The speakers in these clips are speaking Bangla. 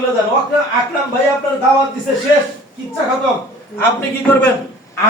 ভুলে যান। আকরাম ভাই আপনার দাওয়াত দিছে, শেষ, কিচ্ছা খতম। আপনি কি করবেন?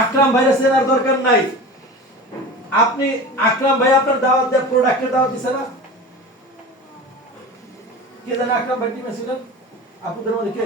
আকরাম ভাইয়ের চেনার দরকার নাই। আপনি আকরাম ভাই আপনার দাওয়াত দেয়, প্রোডাক্টের দাওয়াত দিছে না? কে জানে আকরাম ভাই টিমে ছিলেন আপনাদের মধ্যে কে?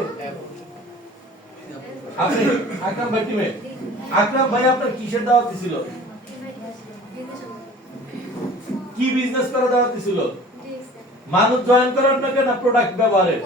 আপনি আকরাম ভাই টিমে? আকরাম ভাই আপনার কিসের দাওয়াত দিছিল? কি বিজনেস করার দাওয়াত দিছিল? মানুষ জয়েন করার নাকি না প্রোডাক্ট ব্যবহারের?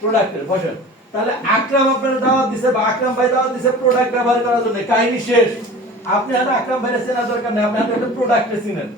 প্রোডাক্টের বসেন। তাহলে আকরাম আপনার দাওয়াত দিছে বা আকরাম ভাই দাওয়াত দিছে প্রোডাক্ট ব্যবহার করার জন্য, কাহিনী শেষ। আপনি হয়তো আকরাম ভাইয়ের চেনার দরকার নেই, আপনি হয়তো প্রোডাক্টে চিনেন।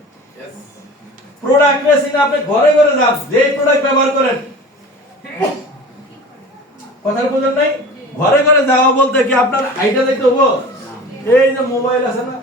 প্রোডাক্টে চিনে আপনি ঘরে ঘরে যান, যে প্রোডাক্ট ব্যবহার করেন। কথার বুঝেন নাই? ঘরে ঘরে যাওয়া বলতে কি আপনার আইডা দিতে হবো? এই যে মোবাইল আছে না,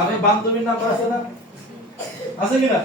আপনার বান্ধবীর নাম্বার আছে না, আছে কিনা?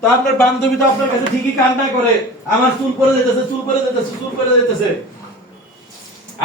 তো আপনার বান্ধবী তো আপনার কাছে ঠিকই কান্না করে, আমার চুল পরে যেতেছে, চুল পরে যেতেছে, চুল পরে যেতেছে।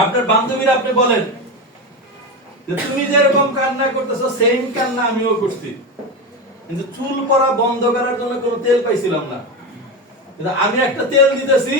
আপনার বান্ধবীর আপনি বলেন যে তুমি যেরকম কান্না করতেছো সেম কান্না আমিও করছি, কিন্তু চুল পরা বন্ধ করার জন্য কোনো তেল পাইছিলাম না। কিন্তু আমি একটা তেল দিতেছি,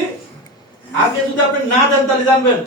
আগে যদি আপনি না জানেন তাহলে জানবেন,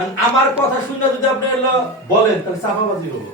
আর আমার কথা শুনে যদি আপনি বলেন তাহলে চাপাবাজি হলো।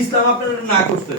ইসলাম আপনার না করতে।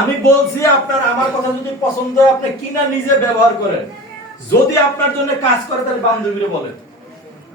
আমি বলছি আপনার আমার কথা যদি পছন্দ হয় আপনি কিনা নিজে ব্যবহার করেন, যদি আপনার জন্য কাজ করে তাহলে বান্ধবীরে বলেন।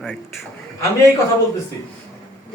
রাইট, আমি এই কথা বলতেছি।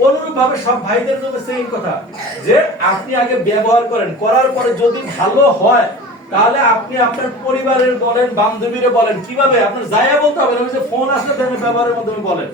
অনুরূপ ভাবে সব ভাইদের জন্য সেই কথা যে আপনি আগে ব্যবহার করেন, করার পরে যদি ভালো হয় তাহলে আপনি আপনার পরিবারের বলেন, বান্ধবীরে বলেন। কিভাবে? আপনার যায়া বলতে হবে না, যে ফোন আসলে আপনি ব্যবহারের মাধ্যমে বলেন।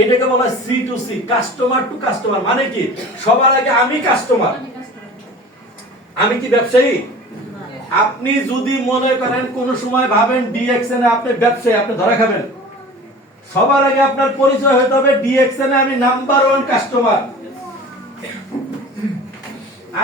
এটাকে বলা হয় C to C, customer to customer. মানে কি? সবার আগে আমি কাস্টমার, আমি কি ব্যবসায়ী? আপনি যদি মনে করেন কোন সময় ভাবেন ডিএক্সএন এ আপনি ব্যবসায়ী, আপনি ধরা খাবেন। সবার আগে আপনার পরিচয় হতে হবে ডিএক্সএন এ আমি নাম্বার 1 কাস্টমার।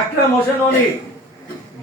আকরাম হোসেন অনিক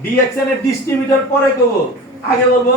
ডিএক্সএন এর ডিস্ট্রিবিউটর পরে কব, আগে বলবো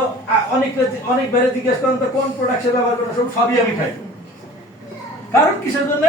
অনেক বাইরে জিজ্ঞেস করেন তো কোন প্রোডাক্ট ব্যবহার করেন, সবই আমি খাই। কারণ কিসের জন্য?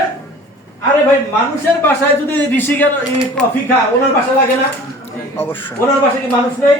আরে ভাই, মানুষের বাসায় যদি ঋষি গেল কফি খায়, ওনার বাসা লাগে না? অবশ্যই। ওনার বাসায় কি মানুষ নেই?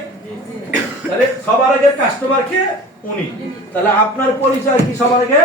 তাহলে সবার আগে কাস্টমার কে? উনি। তাহলে আপনার পরিচয় কি সবার আগে?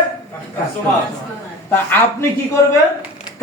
কাস্টমার। তা আপনি কি করবেন?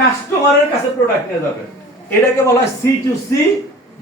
কাস্টমারের কাছে প্রোডাক্ট নিয়ে যাবেন। এটাকে বলা হয় সি টু সি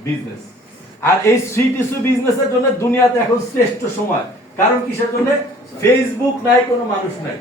বিজনেস। আর এই সি টু সি বিজনেসের জন্য দুনিয়াতে এখন শ্রেষ্ঠ সময়। কারণ কিসের জন্য? ফেসবুক নাই, কোনো মানুষ নাই।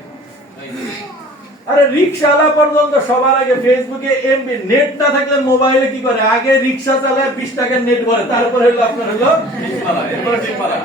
আরে রিকশাওয়ালা পর্যন্ত সবার আগে ফেসবুকে এমবি নেট না থাকলে মোবাইলে কি করে? আগে রিকশা চালায় 20 টাকার নেট ভরে, তারপরে হলো আপনার হলো টিপমালা, এরপরে টিপমালা।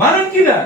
মানেন কি না?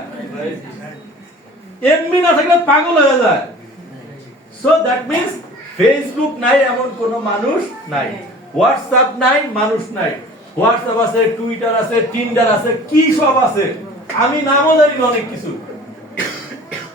এমবি না থাকলে পাগল হয়ে যায়। সো দ্যাট মিন্স ফেসবুক নাই এমন কোন মানুষ নাই, হোয়াটসঅ্যাপ নাই মানুষ নাই। হোয়াটসঅ্যাপ আছে, টুইটার আছে, টিন্ডার আছে, কি সব আছে, আমি নামও জানি না অনেক কিছু।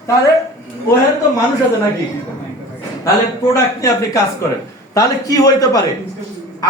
তাহলে ওখানে তো মানুষ আছে নাকি? তাহলে প্রোডাক্ট নিয়ে আপনি কাজ করেন, তাহলে কি হইতে পারে?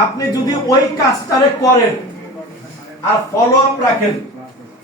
আপনি যদি ওই কাজটারে করেন আর ফলো আপ রাখেন,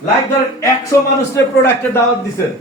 লাইক ধরেন 100 মানুষের প্রোডাক্টের দাওয়াত দিবেন,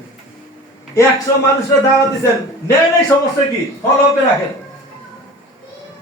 100 মানুষের দাওয়াত দিবেন, নেই সমস্যা কি? ফলো আপে রাখেন।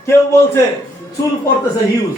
কেউ বলছে চুল পড়তেছে হিউজ,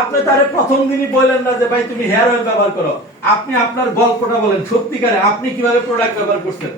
আপনি তারে প্রথম দিনই বললেন না যে ভাই তুমি হেয়ার অয়েল ব্যবহার করো। আপনি আপনার গল্পটা বলেন, সত্যিকারে আপনি কিভাবে প্রোডাক্ট ব্যবহার করছেন।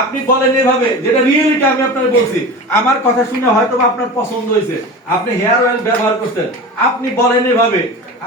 আপনি বলেন এভাবে, যেটা রিয়েলিটি আমি আপনাকে বলছি। আমার কথা শুনে হয়তো আপনার পছন্দ হয়েছে, আপনি হেয়ার অয়েল ব্যবহার করছেন। আপনি বলেন এভাবে,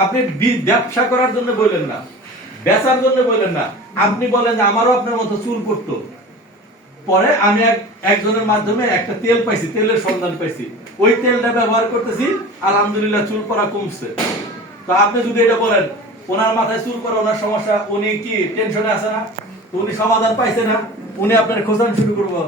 আপনি ব্যবসা করার জন্য বললেন না, বেচার জন্য বললেন না। আপনি বলেন যে আমারও আপনার মতো চুল পড়তো, পরে আমি একজনের মাধ্যমে একটা তেল পাইছি, তেলের সন্ধান পাইছি, ওই তেলটা ব্যবহার করতেছি, আলহামদুলিল্লাহ চুল পড়া কমছে। তো আপনি যদি এটা বলেন ওনার মাথায় চুল পড়া, ওনার সমস্যা, উনি কি টেনশনে আছে না? উনি সমাধান পাইছে না? উনি আপনার খোঁজান শুরু করবো,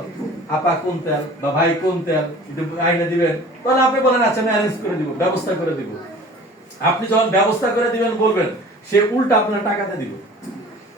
আপা কোন তেল বা ভাই কোন তেল আইনা দিবেন। তাহলে আপনি বলেন আচ্ছা আমি অ্যারেঞ্জ করে দিব, ব্যবস্থা করে দিব। আপনি যখন ব্যবস্থা করে দিবেন বলবেন, সে উল্টা আপনার টাকাতে দিব।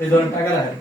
এই ধরনের টাকা রাখেন,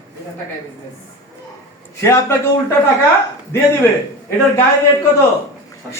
সে আপনাকে উল্টা টাকা দিয়ে দিবে। এটার গায়ের রেট কত?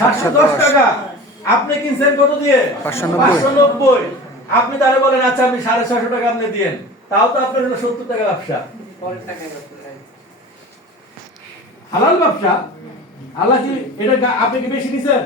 710 টাকা। আপনি কিনছেন কত দিয়ে? 590। আপনি তাহলে বলেন আচ্ছা আমি 650 টাকা আপনি দিয়েন, তাও তো আপনার হলো 70 টাকা ব্যবসা। হালাল ব্যবসা। আল্লাহ কি এটা আপনি কি বেশি নিছেন?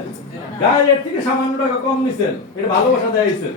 গায়ের রেট থেকে সামান্য টাকা কম নিছেন, এটা ভালোবাসা দেয়াইছেন,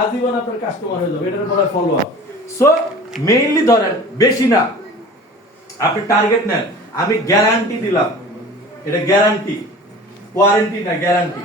আজীবন আপনার কাস্টমার হয়ে যাবে। এটার বলা ফলো আপ। সো মেইনলি ধরেন বেশি না, আপনি টার্গেট নেন, আমি গ্যারান্টি দিলাম, এটা গ্যারান্টি, ওয়ারেন্টি না, গ্যারান্টি।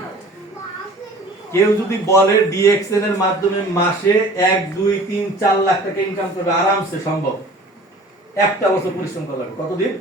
কেউ যদি বলে ডিএক্সএন এর মাধ্যমে মাসে 1 2 3 4 লাখ টাকা ইনকাম করবে, আরামসে সম্ভব। একটা বছর পরিশ্রম করা লাগবে। কতদিন?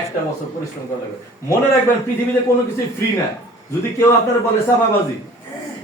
একটা বছর পরিশ্রম করা লাগবে। মনে রাখবেন পৃথিবীতে কোনো কিছুই ফ্রি না। যদি কেউ আপনার বলে সাফাবাজি,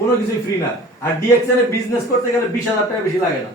কোনো কিছুই ফ্রি না। আর ডিএক্সএন এ বিজনেস করতে গেলে 20,000 টাকা বেশি লাগে না,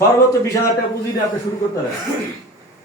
সর্বোচ্চ 20,000 টাকা পুঁজি নিয়ে আপনি শুরু করতে পারেন।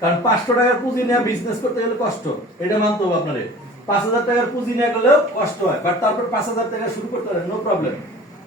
কারণ 500 টাকার পুঁজি নিয়ে বিজনেস করতে গেলে কষ্ট, এটা মানতে হবে আপনারে। 5,000 টাকার পুঁজি নিয়ে গেলেও কষ্ট হয়, বাট তারপর 5,000 টাকা শুরু করতে পারেন, নো প্রবলেম।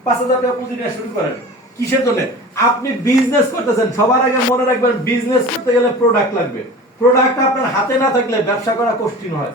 5,000 টাকা পুঁজি নিয়ে শুরু করেন। কিসের জন্য? আপনি বিজনেস করতেছেন, সবার আগে মনে রাখবেন বিজনেস করতে গেলে প্রোডাক্ট লাগবে। প্রোডাক্ট আপনার হাতে না থাকলে ব্যবসা করা কঠিন হয়।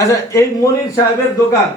আচ্ছা, এই মনির সাহেবের দোকান,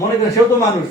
মনে করেন সেও তো মানুষ,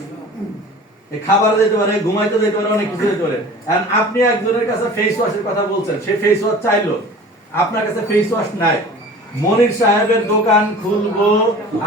খাবার দিতে পারে, ঘুমাইতে দিতে পারে, অনেক কিছু দিতে পারে। আর আপনি একজনের কাছে ফেস ওয়াশের কথা বলছেন, সে ফেস ওয়াশ চাইলো, আপনার কাছে ফেস ওয়াশ নাই। মনির সাহেবের দোকান খুলবো,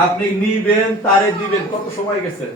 আপনি নিবেন, তারে দিবেন, কত সময় গেছে।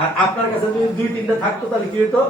আর আপনার কাছে যদি 2-3টা থাকতো তাহলে কি হতো?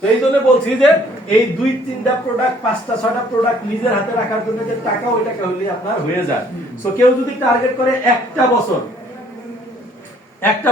তো এই জন্য বলছি যে এই 2-3টা প্রোডাক্ট, 5টা-6টা প্রোডাক্ট নিজের হাতে রাখার জন্য যে টাকা, ওই টাকা হলে আপনার হয়ে যায়। সো কেউ যদি টার্গেট করে একটা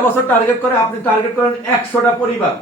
বছর টার্গেট করে, আপনি টার্গেট করেন 100টা পরিবার,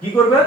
কি করবেন?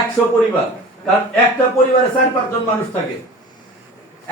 100 পরিবার। কারণ একটা পরিবারে 4-5 জন মানুষ থাকে।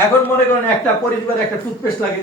এখন মনে করেন একটা পরিবারে একটা টুথপেস্ট লাগে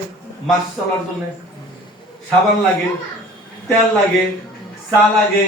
মাস চলার জন্য, সাবান লাগে, তেল লাগে, চা লাগে,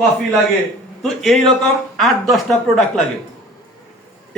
কফি লাগে। তো এইরকম 8-10টা প্রোডাক্ট লাগে,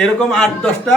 এরকম 8-10টা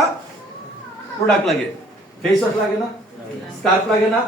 প্রোডাক্ট লাগে। ফেস ওয়াশ লাগে না, স্কার্ফ লাগে না,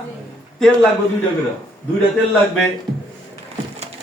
তেল লাগবে 2টা করে, 2টা তেল লাগবে,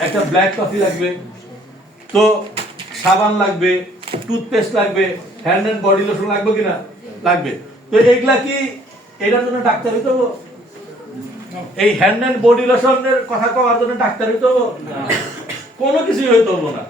একটা ব্ল্যাক কফি লাগবে, তো সাবান লাগবে, টুথপেস্ট লাগবে, হ্যান্ড এন্ড বডি লোশন লাগবে কিনা? লাগবে। তো এইগুলা কি এটার জন্য ডাক্তার হইতে হবে? এই হ্যান্ড এন্ড বডি লোশনের কথা কওয়ার জন্য ডাক্তার হইতে হবে? কোনো কিছুই হইতে হবে না।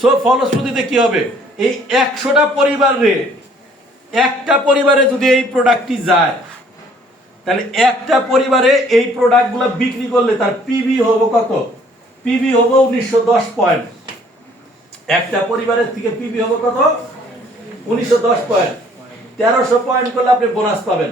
সো ফলশ্রুতিতে কি হবে? এই 100টা পরিবারে, একটা পরিবারে যদি এই প্রোডাক্টটি যায়, তাহলে একটা পরিবারে এই প্রোডাক্টগুলো বিক্রি করলে তার পিবি হবে কত? পিবি হবে 1910 পয়েন্ট। একটা পরিবারের থেকে পিবি হবে কত? 1910 পয়েন্ট। 1300 পয়েন্ট করলে আপনি বোনাস পাবেন।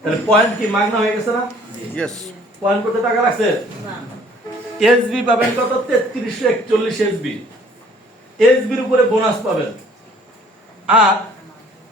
তাহলে পয়েন্ট কি মাগনা হয়ে গেছে না? ইয়েস। পয়েন্ট করতে টাকা লাগছে? এসবি পাবেন কত? 3341 এসবি। এসবির উপরে বোনাস পাবেন। আর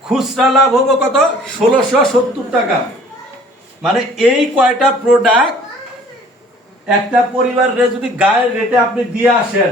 খুচরা লাভ হবে কত? 1670 টাকা। মানে এই কয়টা প্রোডাক্ট একটা পরিবারের যদি গায়ের রেটে আপনি দিয়ে আসেন,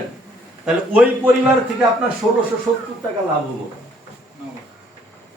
তাহলে ওই পরিবার থেকে আপনার 1670 টাকা লাভ হলো,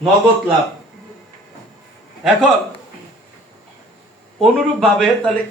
নগদ লাভ। এখন অনুরূপ ভাবে তাহলে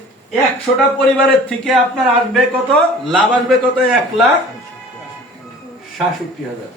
100টা পরিবারের থেকে আপনার আসবে কত? লাভ আসবে কত? 1,67,000।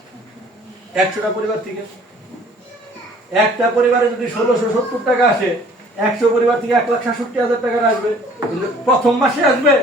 100টা পরিবার থেকে একটা পরিবারে যদি 1670 টাকা আসে, 100 পরিবার থেকে 1,67,000 টাকা আসবে। প্রথম মাসে আসবে?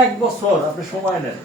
1 বছর আপনি সময় নেন।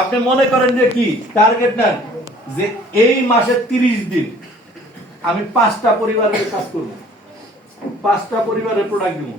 আপনি মনে করেন যে কি টার্গেট নেন যে এই মাসে 30 দিন আমি 5টা পরিবারের কাজ করব, 5টা পরিবারের প্রোডাক্ট দিব,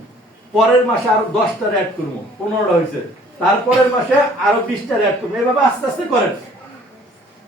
পরের মাসে আরো 10টা অ্যাড করব, 15টা হয়েছে, তারপরের মাসে আরো 20টা অ্যাড করব। এভাবে আস্তে আস্তে করেন।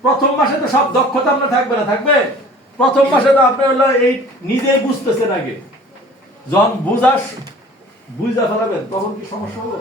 প্রথম মাসে তো সব দক্ষতা আপনার থাকবে না, থাকবে? প্রথম মাসে তো আপনি হলো এই নিজেই বুঝতেছেন, আগে যখন বুঝা ফেলাবেন তখন কি সমস্যা হবে?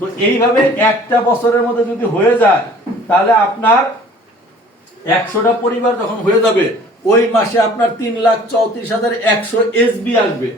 তো এইভাবে একটা বছরের মধ্যে যদি হয়ে যায়, তাহলে আপনার 100টা পরিবার যখন হয়ে যাবে, ওই মাসে আপনার 3,34,100 এসবি আসবে।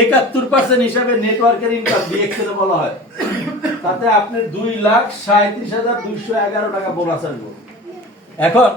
71% হিসাবে নেটওয়ার্কের ইনকাম ডিএক্সএল বলা হয়। তাতে আপনি 2,37,211 টাকা বোনাস আসবে। এখন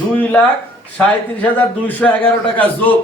2,37,211 টাকা যোগ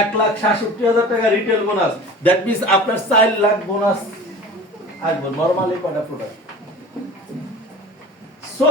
1,67,000 টাকা রিটেল বোনাস, দ্যাট মিন্স আপনার 4 লাখ বোনাস আসবে নরমালি কয়টা প্রোডাক্ট। সো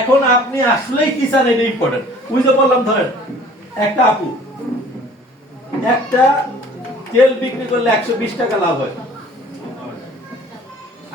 এখন আপনি আসলেই কি চান, এটা ইম্পর্টেন্ট। ওই যে বললাম, ধরেন একটা আপু একটা তেল বিক্রি করলে 120 টাকা লাভ হয়।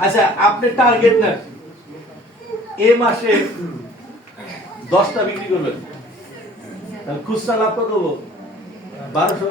আচ্ছা, আপনি টার্গেট নেন এই মাসে 10টা বিক্রি করবেন, তাহলে খুচরা লাভ কত হলো? 1200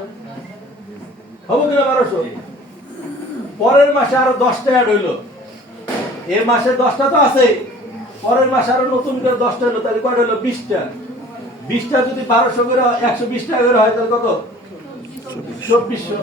হবে কিনা? 1200। পরের মাসে আরো 10টা অ্যাড হইলো, এই মাসে 10টা তো আছে, পরের মাসে আরো নতুন করে 10টা হলো, তাহলে কয়টা হলো? 20টা। 20টা যদি 1200 করে 120 টাকা করে হয় তাহলে কত? 2400।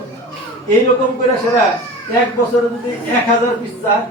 এইরকম করে সেরা এক বছরে যদি 1000 পিস যায়,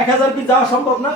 1000 পিস যাওয়া সম্ভব না?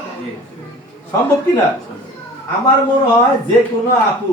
সম্ভব কি না? আমার মনে হয় যে কোনো আপু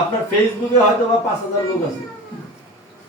আপনার ফেসবুকে হয়তো বা 5000 লোক আছে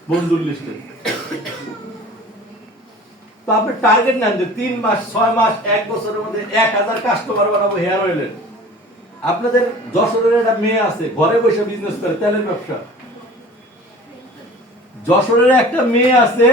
বন্ধুর লিস্টে, তো আপনি টার্গেট নেন যে 3 মাস 6 মাস 1 বছরের মধ্যে 1000 কাস্টমার বানাবো হেয়ার অয়েলের। আপনাদের যশোরের একটা মেয়ে আছে ঘরে বসে বিজনেস করে তেলের ব্যবসা। যশোরের একটা মেয়ে আছে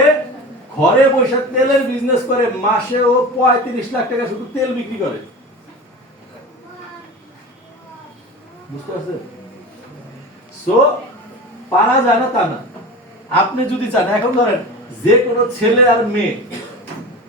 ঘরে বসে তেলের বিজনেস করে, মাসে ও 35 লাখ টাকা শুধু তেল বিক্রি করে। বুঝতে পারছেন? সো পারা যায় না তা না। আপনি যদি চান, এখন ধরেন যে কোনো ছেলে আর মেয়ে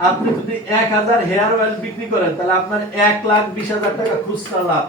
আপনি যদি 1000 হেয়ার অয়েল বিক্রি করেন তাহলে আপনার 1,20,000 টাকা খুচরা লাভ।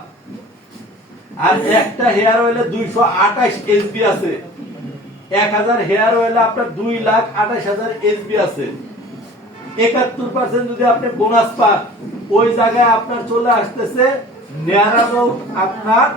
আর একটা হেয়ার অয়েলে 228 এসবি আছে, 1000 হেয়ার অয়েলে আপনার 2,28,000 এসবি আছে। 71% যদি আপনি বোনাস পান, ওই জায়গায় আপনার চলে আসতেছে নিয়ার অ্যাবাউট আপনার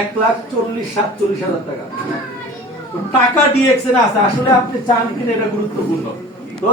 1,40,47,000 টাকা। তো টাকা ডিএক্সএন আছে, আসলে আপনি চান কিনা এটা গুরুত্বপূর্ণ। তো